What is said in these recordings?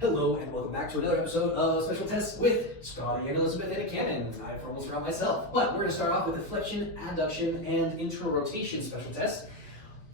Hello and welcome back to another episode of Special Tests with Scotty and Elizabeth and a Cannon. I almost forgot myself, but we're going to start off with a flexion, adduction, and internal rotation special test.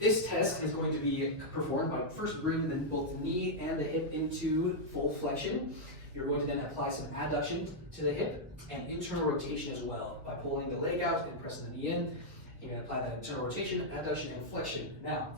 This test is going to be performed by first bringing both the knee and the hip into full flexion. You're going to then apply some adduction to the hip and internal rotation as well by pulling the leg out and pressing the knee in. You're going to apply that internal rotation, adduction, and flexion. Now,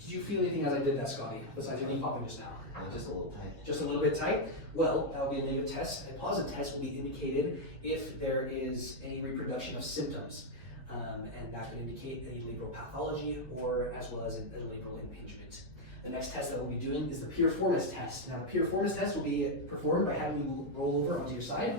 did you feel anything as I did that, Scotty, besides your knee popping just now? Just a little tight. Just a little bit tight? Well, that will be a negative test. A positive test will be indicated if there is any reproduction of symptoms. And that could indicate any labral pathology or as well as a labral impingement. The next test that we'll be doing is the piriformis test. Now, the piriformis test will be performed by having you roll over onto your side.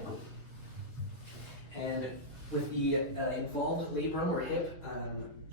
And with the involved labrum or hip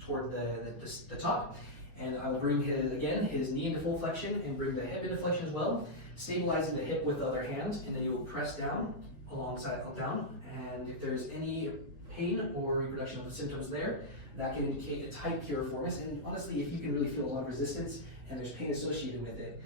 toward the top. And I will bring his knee into full flexion and bring the hip into flexion as well, stabilizing the hip with the other hand, and then you will press down alongside down. And if there's any pain or reproduction of the symptoms there, that can indicate a tight piriformis. And honestly, if you can really feel a lot of resistance and there's pain associated with it,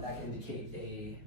that can indicate a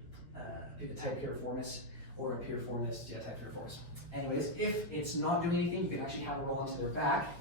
tight piriformis or a piriformis, tight piriformis. Anyways, if it's not doing anything, you can actually have it roll onto their back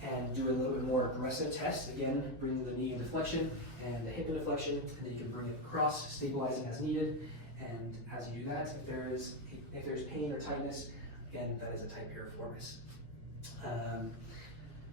and do a little bit more aggressive test. Again, bring the knee into flexion and the hip into flexion, and then you can bring it across, stabilizing as needed. And as you do that, if there's pain or tightness, again, that is a tight piriformis.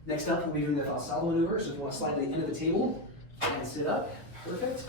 Next up, we'll be doing the Valsalva maneuver. So if you want to slide to the end of the table and sit up, perfect.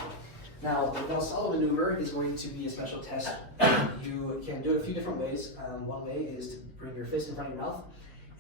Now, the Valsalva maneuver is going to be a special test. You can do it a few different ways. One way is to bring your fist in front of your mouth,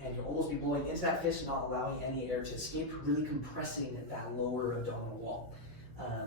and you'll almost be blowing into that fist, not allowing any air to escape, really compressing that lower abdominal wall.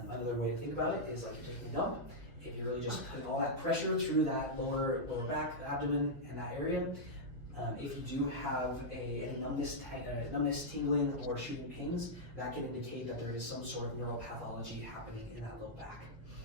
Another way to think about it is like you're taking a dump, and you're really just putting all that pressure through that lower back, abdomen, and that area. If you do have any numbness, tingling, or shooting pains, that can indicate that there is some sort of neuropathology happening in that low back.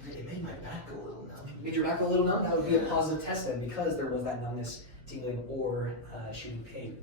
It made my back go a little numb. Made your back go a little numb? That would be a positive test then, because there was that numbness, tingling, or shooting pain.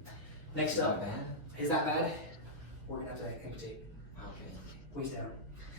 Next up, is that bad? We're gonna have to amputate. Okay. Waist down.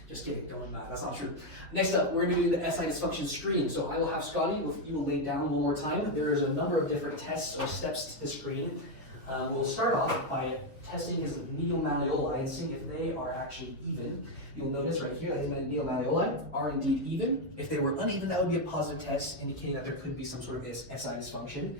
Just kidding, don't bad. That's not true. Next up, we're gonna be doing the SI dysfunction screen. So I will have Scotty, you will lay down one more time. There is a number of different tests or steps to the screen. We'll start off by testing his medial malleoli and seeing if they are actually even. You'll notice right here that his medial malleoli are indeed even. If they were uneven, that would be a positive test, indicating that there could be some sort of SI dysfunction.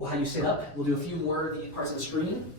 We'll have you sit up. We'll do a few more of the parts of the screen.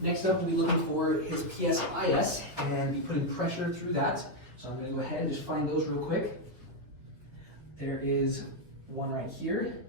Next up, we'll be looking for his PSIS and be putting pressure through that. So I'm going to go ahead and just find those real quick. There is one right here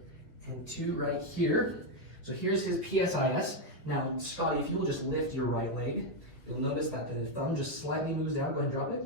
and two right here. So here's his PSIS. Now, Scotty, if you will just lift your right leg, you'll notice that the thumb just slightly moves down. Go ahead and drop it.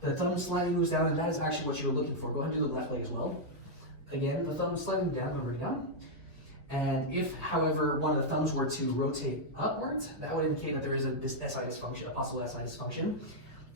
The thumb slightly moves down, and that is actually what you're looking for. Go ahead and do the left leg as well. Again, the thumb slightly down, bring down. And if, however, one of the thumbs were to rotate upwards, that would indicate that there is this SI dysfunction, a possible SI dysfunction.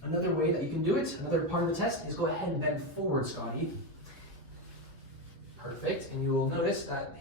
Another way that you can do it, another part of the test, is go ahead and bend forward, Scotty. Perfect. And you will notice that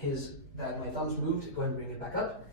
my thumbs moved. Go ahead and bring it back up.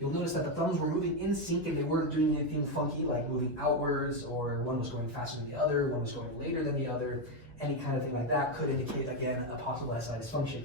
You'll notice that the thumbs were moving in sync and they weren't doing anything funky like moving outwards, or one was going faster than the other, one was going later than the other. Any kind of thing like that could indicate, again, a possible SI dysfunction.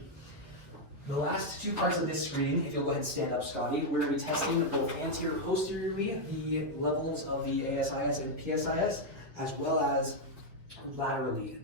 The last two parts of this screening, if you'll go ahead and stand up, Scotty, we're going to be testing both anterior posteriorly the levels of the ASIS and PSIS, as well as laterally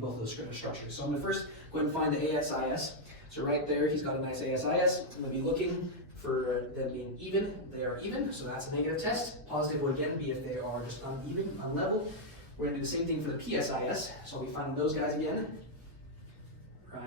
both of those structures. So I'm going to first go ahead and find the ASIS. So right there, he's got a nice ASIS. I'm going to be looking for them being even. They are even, so that's a negative test. Positive would again be if they are just uneven, unlevel. We're going to do the same thing for the PSIS. So I'll be finding those guys again.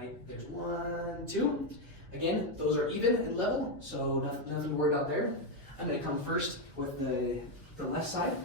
Right, there's one, two. Again, those are even and level, so nothing to worry about there. I'm going to come first with the left side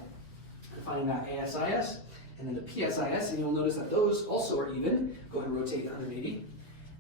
and find that ASIS, and then the PSIS, and you'll notice that those also are even. Go ahead and rotate 180.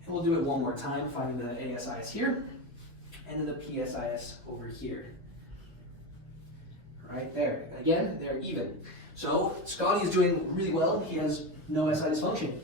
And we'll do it one more time, finding the ASIS here, and then the PSIS over here. Right there. Again, they're even. So Scotty is doing really well. He has no SI dysfunction.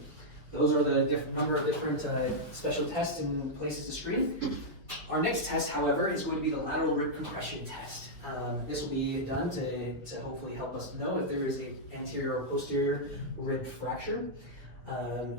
Those are the number of different special tests and places to screen. Our next test, however, is going to be the lateral rib compression test. This will be done to hopefully help us know if there is an anterior or posterior rib fracture.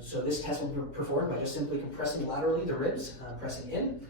So this test will be performed by just simply compressing laterally the ribs, pressing in.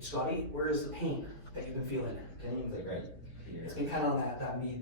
Scotty, where is the pain that you've been feeling? Pain's like right here. It's been kind of on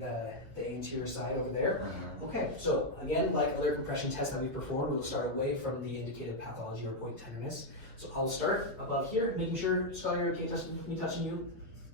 the anterior side over there. Uh-huh. Okay, so again, like other compression tests that we performed, we'll start away from the indicated pathology or point tenderness. So I'll start above here, making sure, Scotty, you're okay me touching you?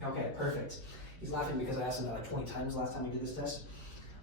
Okay, perfect. He's laughing because I asked him that like 20 times last time we did this test.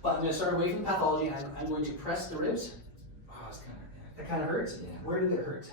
But I'm going to start away from the pathology and I'm going to press the ribs. Oh, it's kind of. That kind of hurts? Yeah. Where did it hurt?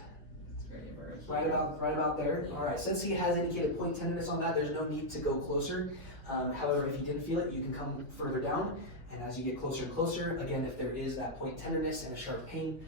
It's very Right about there. Yeah. All right, since he has indicated point tenderness on that, there's no need to go closer. However, if you didn't feel it, you can come further down. And as you get closer and closer, again, if there is that point tenderness and a sharp pain,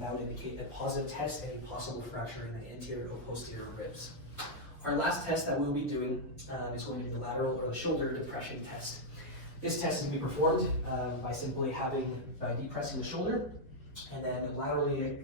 that would indicate a positive test and a possible fracture in the anterior or posterior ribs. Our last test that we'll be doing is going to be the lateral or the shoulder depression test. This test is going to be performed by simply depressing the shoulder and then laterally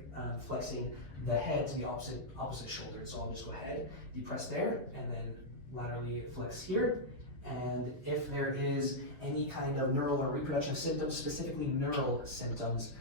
flexing the head to the opposite shoulder. So I'll just go ahead, depress there, and then laterally flex here. And if there is any kind of neural or reproduction symptoms, specifically neural symptoms,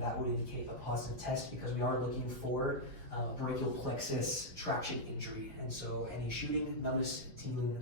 that would indicate a positive test because we are looking for brachial plexus traction injury. And so any shooting, numbness, tingling,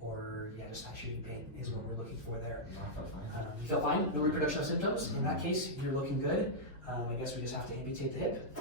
or just that shooting pain is what we're looking for there. No, I felt fine. You feel fine? No reproduction of symptoms? In that case, you're looking good. I guess we just have to amputate the hip.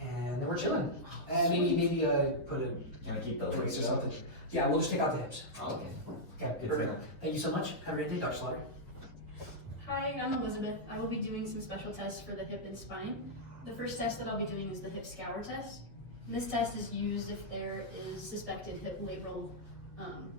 And then we're chilling. And maybe put a Can I keep the brace or legs up? something. Yeah, we'll just take out the hips. Oh, okay. Okay, Good perfect. to know. Thank you so much. Have a great day, Dr. Slaughter. Hi, I'm Elizabeth. I will be doing some special tests for the hip and spine. The first test that I'll be doing is the hip scour test. And this test is used if there is suspected hip labral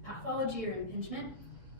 pathology or impingement.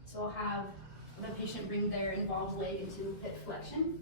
So I'll have the patient bring their involved leg into hip flexion,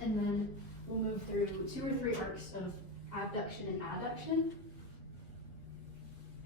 and then we'll move through 2 or 3 arcs of abduction and adduction.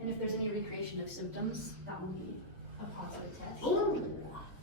And if there's any recreation of symptoms, that will be a positive test.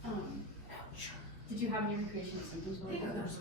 Ouch. Did you have any recreation of symptoms? while you Yeah, were there's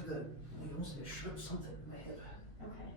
almost like a sharp something in my hip. Okay,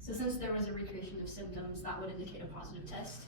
so since there was a recreation of symptoms, that would indicate a positive test,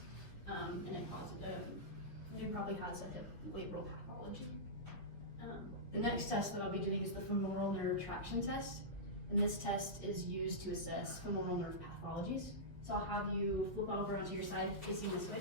and a positive, he probably has a hip labral pathology. The next test that I'll be doing is the femoral nerve traction test, and this test is used to assess femoral nerve pathologies. So I'll have you flip over onto your side facing this way,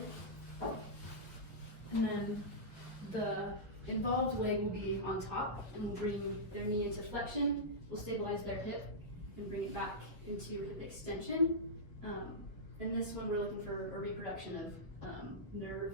and then the involved leg will be on top, and we'll bring their knee into flexion, we'll stabilize their hip, and bring it back into hip extension. And this one we're looking for a reproduction of nerve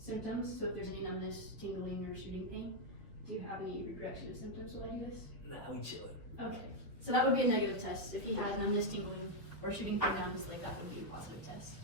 symptoms, so if there's any numbness, tingling, or shooting pain. Do you have any reproduction of symptoms while I do this? Nah, we chilling. Okay, so that would be a negative test. If he had numbness, tingling, or shooting pain down his leg, that would be a positive test.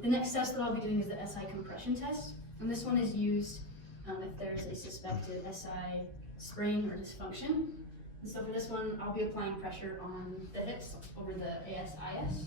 The next test that I'll be doing is the SI compression test, and this one is used if there's a suspected SI sprain or dysfunction. And so for this one, I'll be applying pressure on the hips over the ASIS.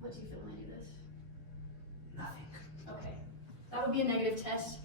What do you feel when I do this? Nothing. Okay, that would be a negative test.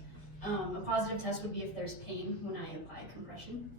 A positive test would be if there's pain when I apply compression.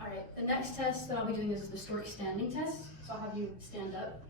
All right, the next test that I'll be doing is the Stork standing test. So I'll have you stand up.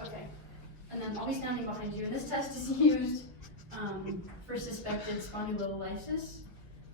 Okay, and then I'll be standing behind you. And this test is used for suspected spondylolysis.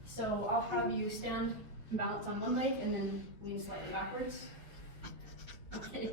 So I'll have you stand and balance on one leg and then lean slightly backwards. Okay.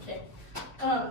Okay.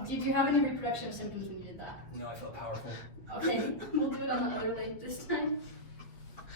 Did you have any reproduction of symptoms when you did that? No, I felt powerful. Okay, we'll do it on the other leg this time.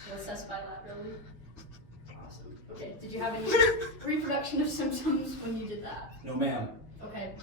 We'll assess bilaterally. Awesome. Okay, did you have any reproduction of symptoms when you did that? No, ma'am. Okay,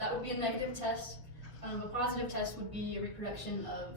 that would be a negative test. A positive test would be a reproduction of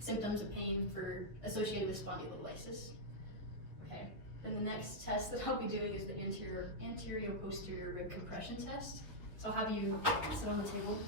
symptoms of pain associated with spondylolysis. Okay, then the next test that I'll be doing is the anterior posterior rib compression test. So I'll have you sit on the table.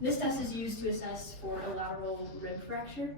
This test is used to assess for a lateral rib fracture.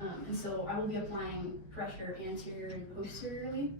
And so I will be applying pressure anterior and posteriorly.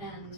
And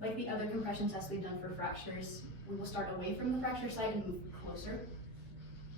like the other compression tests we've done for fractures, we will start away from the fracture site and move closer.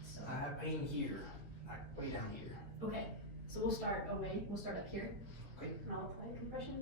So, I have pain here, like way down here. okay, so we'll start away, we'll start up here. Okay. And I'll apply compression.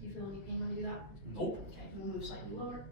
Do you feel any pain when I do that? Nope. Okay, and we'll move slightly lower.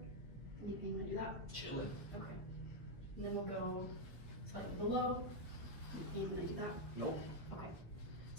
Any pain when I do that? Chilling. Okay. And then we'll go slightly below. Any pain when I do that? Nope. Okay.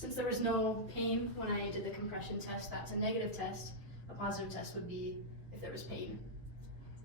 since there was no pain when I did the compression test, that's a negative test. A positive test would be if there was pain,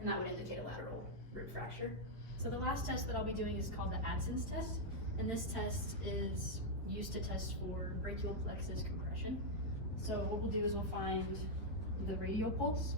and that would indicate a lateral rib fracture. So the last test that I'll be doing is called the Adson's test, and this test is used to test for brachial plexus compression. So what we'll do is we'll find the radial pulse,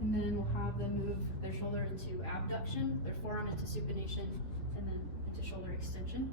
and then we'll have them move their shoulder into abduction, their forearm into supination, and then into shoulder extension.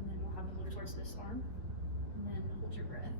And then we'll have them look towards this arm, and then hold your breath.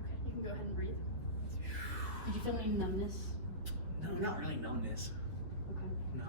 Okay, you can go ahead and breathe. Did you feel any numbness? No, not really numbness. Okay. No.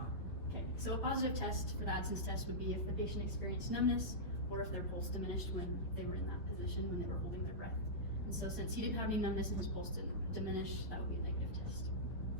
Okay, so a positive test for the Adson's test would be if the patient experienced numbness or if their pulse diminished when they were in that position, when they were holding their breath. And so since he didn't have any numbness and his pulse didn't diminish, that would be a negative test.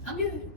I'm good.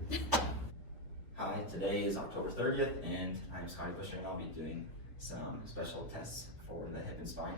Hi, today is October 30th, and I'm Scotty Busher, and I'll be doing some special tests for the hip and spine.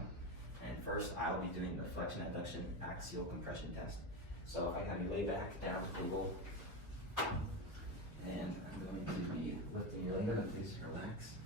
And first, I'll be doing the flexion adduction axial compression test. So if I have you lay back down at the table, and I'm going to be lifting your leg up, and please relax.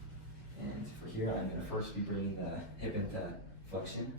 And for here, I'm going to first be bringing the hip into flexion,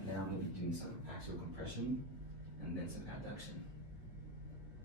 and then I'm going to be doing some axial compression, and then some adduction.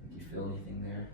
Do you feel anything there?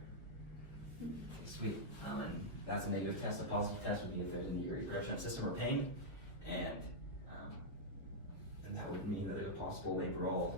Sweet. And that's a negative test. A positive test would be if there's any regression of system or pain, and that would mean that there's a possible labral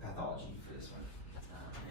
pathology for this one.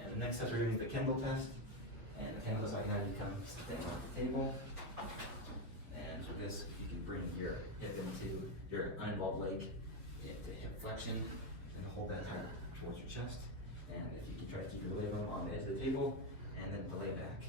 And the next test we're doing is the Kendall test. And the Kendall test, I can have you come sit down at the table. And for this, you can bring your hip into your uninvolved leg into hip flexion, and hold that tight towards your chest. And if you can try to keep your leg on the edge of the table, and then the lay back.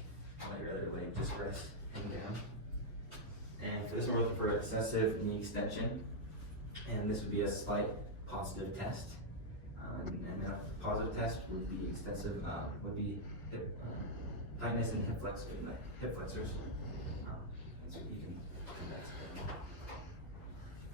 Let your other leg just rest, hang down. And for this one, we're looking for excessive knee extension. And this would be a slight positive test. And a positive test would be extensive, would be hip tightness in hip flexors. And so you can do that together.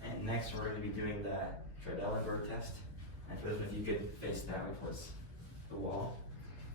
And next, we're going to be doing the Trendelenburg test. And for this one, if you could face that way towards the wall.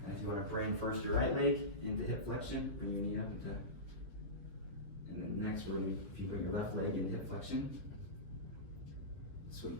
And if you want to bring first your right leg into hip flexion, bring your knee up into, and then next if you bring your left leg into hip flexion. Sweet.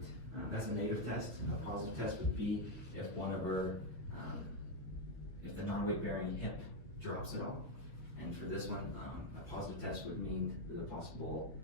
That's a negative test. A positive test would be if if the non-weight bearing hip drops at all. And for this one, a positive test would mean there's a possible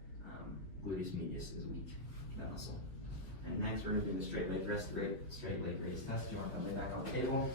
gluteus medius is weak, that muscle. And next we're going to do the straight leg raise test. You want to lay back on the table.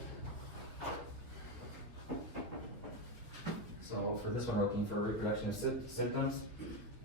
So for this one, we're looking for reproduction of symptoms.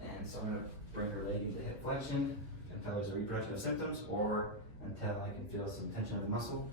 And so I'm going to bring her leg into hip flexion until there's a reproduction of symptoms, or until I can feel some tension of the muscle.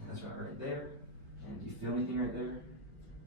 And that's right there. And do you feel anything right there?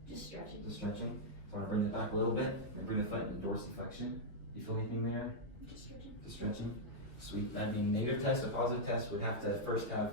Just stretching. Just stretching. So I'm going to bring it back a little bit and bring the foot into dorsiflexion. Do you feel anything there? Just stretching. Just stretching. Sweet. That'd be a negative test. A positive test would have to first have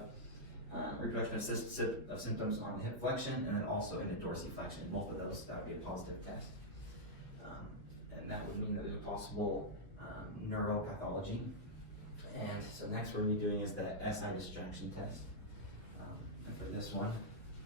reproduction of symptoms on the hip flexion, and then also in the dorsiflexion. Both of those, that would be a positive test. And that would mean that there's a possible neuropathology. And so next we're going to be doing is the SI distraction test. And for this one,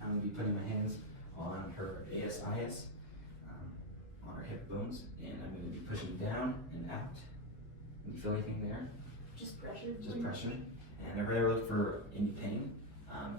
I'm going to be putting my hands on her ASIS, on her hip bones, and I'm going to be pushing down and out. Do you feel anything there? Just pressure. Just pressure. And I'm really looking for any pain.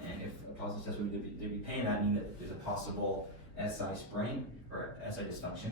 And if a positive test would be pain, that means that there's a possible SI sprain or SI dysfunction.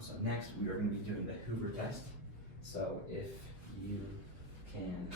So next we are going to be doing the Hoover test. So if you can,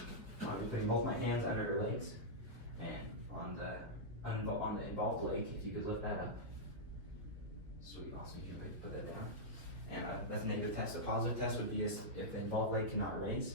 I'll be putting both my hands under her legs, and on the involved leg, if you could lift that up. Sweet, awesome. You can put that down. And that's a negative test. A positive test would be if the involved leg cannot raise,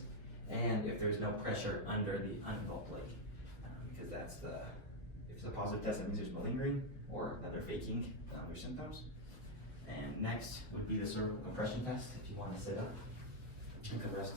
and if there's no pressure under the uninvolved leg. Because if it's a positive test, that means there's malingering or that they're faking their symptoms. And next would be the cervical compression test. If you want to sit up, you can rest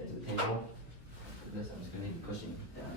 at the table. For this, I'm just going to be pushing down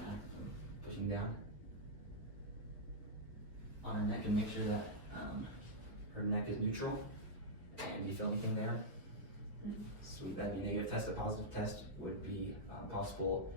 on her neck and make sure that her neck is neutral. And do you feel anything there? Mm-hmm. Sweet. That'd be a negative test. A positive test would be possible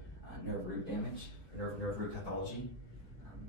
nerve root damage, or nerve root pathology.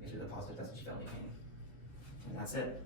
If it's a positive test, you feel any pain. And that's it.